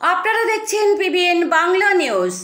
আপনারা দেখছেন PBN Bangla news.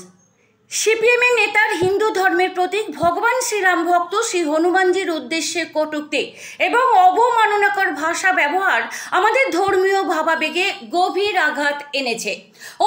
সিপিএমের নেতার হিন্দু ধর্মের প্রতীক ভগবান শ্রীরাম ভক্ত শ্রী হনুমানজির উদ্দেশ্যে কটূক্তি এবং অবমাননাকর ভাষা ব্যবহার আমাদের ধর্মীয় ভাবাবেগে গভীর আঘাত এনেছে।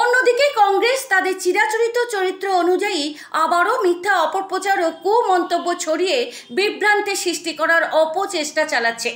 অন্যদিকে কংগ্রেস তাদের চিরাচরিত চরিত্র অনুযায়ী আবারও মিথ্যা অপপ্রচার ও কুমন্তব্য ছড়িয়ে বিভ্রান্তি সৃষ্টি করার অপচেষ্টা চালাচ্ছে।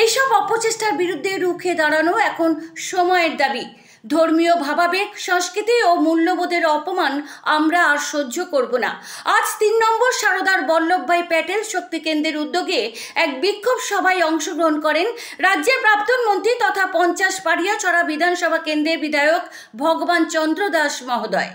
এইসব অপচেষ্টার বিরুদ্ধে রুখে দাঁড়ানো এখন সময়ের দাবি। ধর্মীয় ভাবাবেগ, সংস্কৃতি ও মূল্যবোধের অপমান আমরা আর সহ্য করব না। আজ ৩ নম্বর সারদার বল্লভভাই প্যাটেল শক্তি কেন্দ্রের উদ্যোগে এক বিক্ষোভ সভায় অংশগ্রহণ করেন রাজ্যের প্রাক্তন মন্ত্রী তথা ৫০ পাড়িয়াচড়া বিধানসভা কেন্দ্রের বিধায়ক ভগবান চন্দ্র দাস মহোদয়।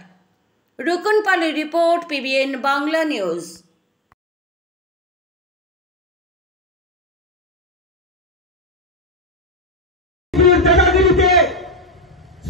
রুকুন পালের রিপোর্ট, পিবিএন বাংলা নিউজ।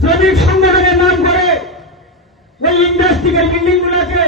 শ্রমিক সংগঠনের নাম করে ওই ইন্ডাস্ট্রিয়াল বিল্ডিং গুলোকে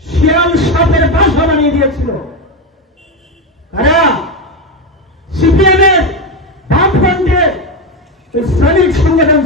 শিয়াল সাপের বাসা বানিয়ে দিয়েছিল। তারা সিপিএমের বামফ্রন্টের ওই শ্রমিক সংগঠন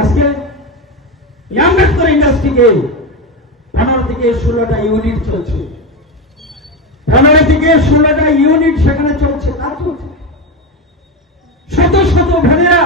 আজকে আম্বেদকর ইন্ডাস্ট্রিকে 15 থেকে 16টা ইউনিট চলছে। 15 থেকে 16টা ইউনিট সেখানে চলছে, কাজ চলছে। শত শত ভেড়া,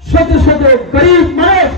শত শত গরিব মানুষ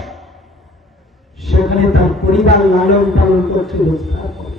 সেখানে তার পরিবার লালন পালন করছে, রোজগার করে।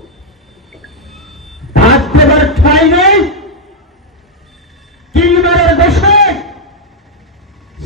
ভাত দেবার ঠাঁই নেই। 3 বারের বসে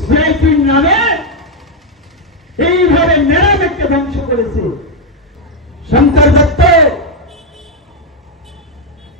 সিআইপির নামে এইভাবে মেরামেটকে ধ্বংস করেছে শঙ্কর দত্ত,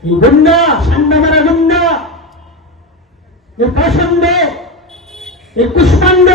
এই গুন্ডা, সান্ডামারা গুন্ডা, এই প্রসন্দ, এই কুষ্মান্ড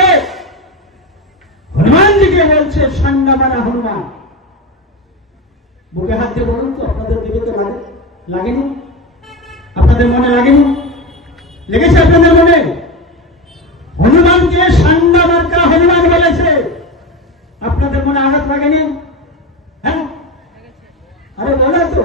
হনুমানজিকে বলছে সান্ডামারা হনুমান। বুকে হাত দিয়ে বলুন তো, আপনাদের দিকে তো লাগেনি? আপনাদের মনে লাগেনি? লেগেছে আপনাদের মনে? হনুমানকে সান্ডামার্কা হনুমান বলেছে, আপনাদের মনে আঘাত লাগেনি? হ্যাঁ, আরে বলো তো,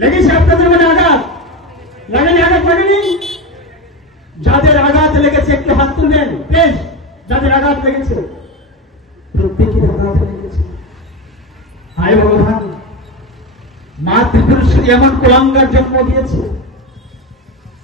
লেগেছে আপনাদের মনে আঘাত লাগেনি? আঘাত লাগেনি? যাদের আঘাত লেগেছে একটু হাত তুলবেন প্লিজ। যাদের আঘাত লেগেছে, প্রত্যেকের আঘাত লেগেছে। হায় ভগবান, মা ত্রিপুরেশ্বরী এমন কুলাঙ্গার জন্ম দিয়েছে,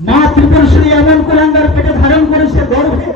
মা ত্রিপুরেশ্বরী এমন কুলাঙ্গার পেটে ধারণ করেছে গর্ভে।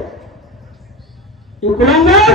এই কুলাঙ্গার